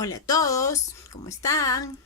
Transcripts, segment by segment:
Hola a todos, ¿cómo están?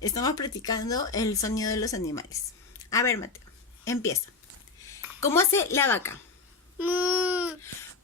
Estamos practicando el sonido de los animales. A ver, Mateo, empieza. ¿Cómo hace la vaca?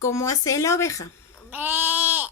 ¿Cómo hace la oveja?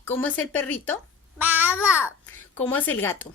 ¿Cómo hace el perrito? ¿Cómo hace el gato?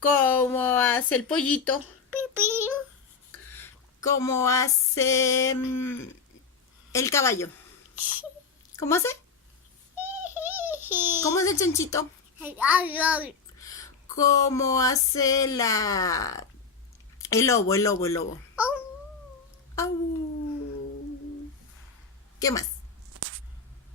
¿Cómo hace el pollito? ¿Cómo hace el caballo? ¿Cómo hace? ¿Cómo hace el chanchito? ¿Cómo hace el lobo? Au. ¿Qué más?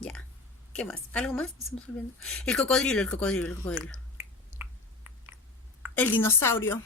Ya. ¿Qué más? ¿Algo más? Estamos olvidando. El cocodrilo. El dinosaurio.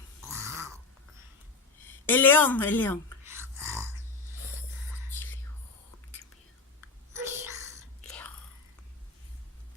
El león.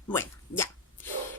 Bueno, ya.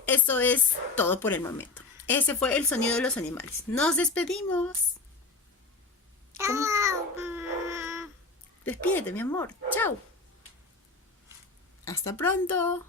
Eso es todo por el momento. Ese fue el sonido de los animales. Nos despedimos. Despídete, mi amor. Chao. Hasta pronto.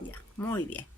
Ya, muy bien.